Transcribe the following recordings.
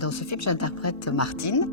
Dans ce film, j'interprète Martine,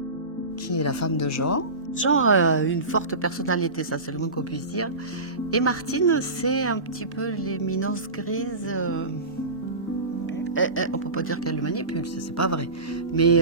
qui est la femme de Jean. Jean a une forte personnalité, ça c'est le moins qu'on puisse dire. Et Martine, c'est un petit peu l'éminence grise. On peut pas dire qu'elle le manipule, ça c'est pas vrai. Mais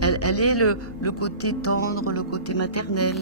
elle est le côté tendre, le côté maternel.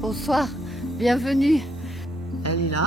Bonsoir, bienvenue. Elle est là,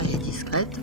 elle est discrète,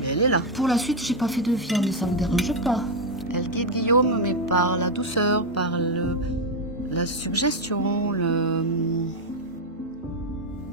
mais elle est là. Pour la suite, j'ai pas fait de viande, ça me dérange pas. Elle guide Guillaume, mais par la douceur, par la suggestion.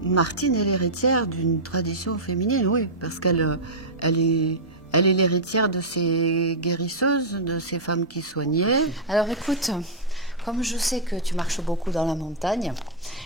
Martine est l'héritière d'une tradition féminine, oui, parce qu'elle est l'héritière de ces guérisseuses, de ces femmes qui soignaient. Alors écoute, comme je sais que tu marches beaucoup dans la montagne,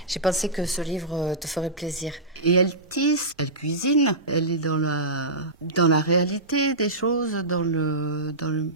j'ai pensé que ce livre te ferait plaisir. Et elle tisse, elle cuisine, elle est dans la réalité des choses, dans un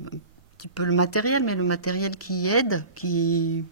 petit peu le matériel, mais le matériel qui aide, qui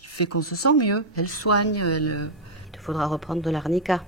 fait qu'on se sent mieux. Elle soigne, elle... Il faudra reprendre de l'arnica.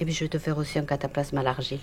Et puis je vais te faire aussi un cataplasme à l'argile.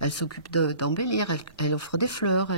Elle s'occupe d'embellir, elle offre des fleurs,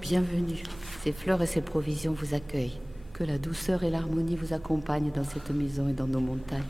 Bienvenue. Ces fleurs et ces provisions vous accueillent. Que la douceur et l'harmonie vous accompagnent dans cette maison et dans nos montagnes.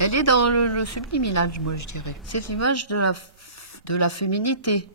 Elle est dans le subliminal, moi je dirais. C'est l'image de la féminité.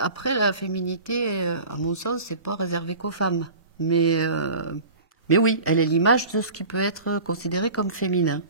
Après, la féminité, à mon sens, c'est pas réservé qu'aux femmes. Mais oui, elle est l'image de ce qui peut être considéré comme féminin.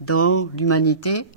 Dans l'humanité,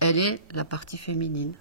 elle est la partie féminine.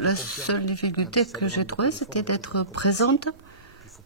La seule difficulté que j'ai trouvée, c'était d'être présente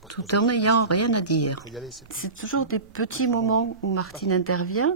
tout en n'ayant rien à dire. C'est toujours des petits moments où Martine intervient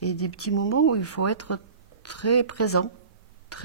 et des petits moments où il faut être très présent,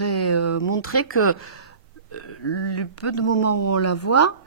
montrer que le peu de moments où on la voit,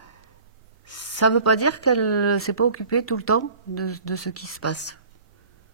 ça ne veut pas dire qu'elle ne s'est pas occupée tout le temps de ce qui se passe.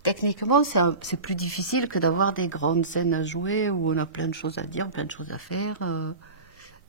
Techniquement, c'est plus difficile que d'avoir des grandes scènes à jouer où on a plein de choses à dire, plein de choses à faire.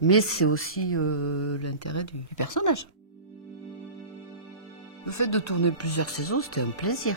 Mais c'est aussi l'intérêt du personnage. Le fait de tourner plusieurs saisons, c'était un plaisir.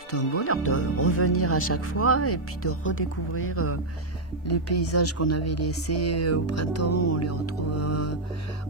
C'était un bonheur de revenir à chaque fois et puis de redécouvrir les paysages qu'on avait laissés au printemps. On les retrouve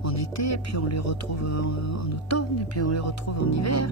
en été, et puis on les retrouve en automne, et puis on les retrouve en hiver.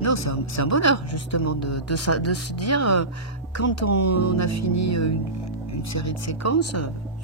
Non, c'est un bonheur, justement, de se dire, quand on a fini une série de séquences,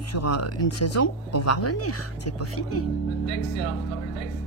sur une saison, on va revenir. C'est pas fini. Le texte, alors, tu te rappelles le texte?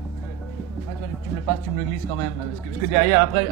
Tu me le passes, tu me le glisses quand même. Parce que derrière, après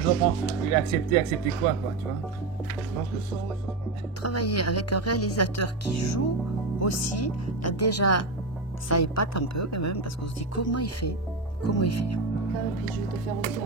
je reprends. Il a accepté quoi, tu vois. Je pense que Travailler avec un réalisateur qui joue aussi, déjà, ça épate un peu quand même, parce qu'on se dit comment il fait. Et puis je vais te faire aussi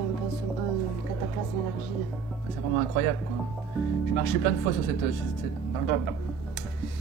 un cataplasme à l'argile. c'est vraiment incroyable, quoi. J'ai marché plein de fois sur cette...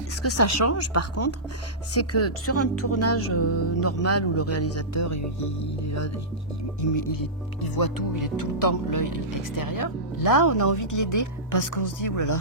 Ce que ça change, par contre, c'est que sur un tournage normal où le réalisateur il est là, il voit tout, il est tout le temps l'œil extérieur, là on a envie de l'aider parce qu'on se dit oulala,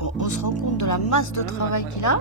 on se rend compte de la masse de travail qu'il a.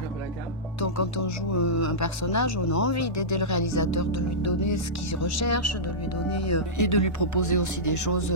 Donc quand on joue un personnage, on a envie d'aider le réalisateur, de lui donner ce qu'il recherche, de lui donner et de lui proposer aussi des choses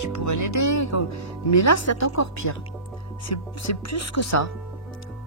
qui pourraient l'aider. Mais là, c'est encore pire. C'est plus que ça.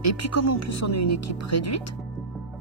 Et puis comme en plus on est une équipe réduite,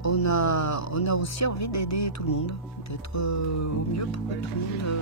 on a aussi envie d'aider tout le monde, d'être au mieux pour que tout le monde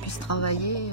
puisse travailler.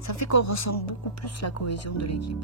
Ça fait qu'on ressent beaucoup plus la cohésion de l'équipe.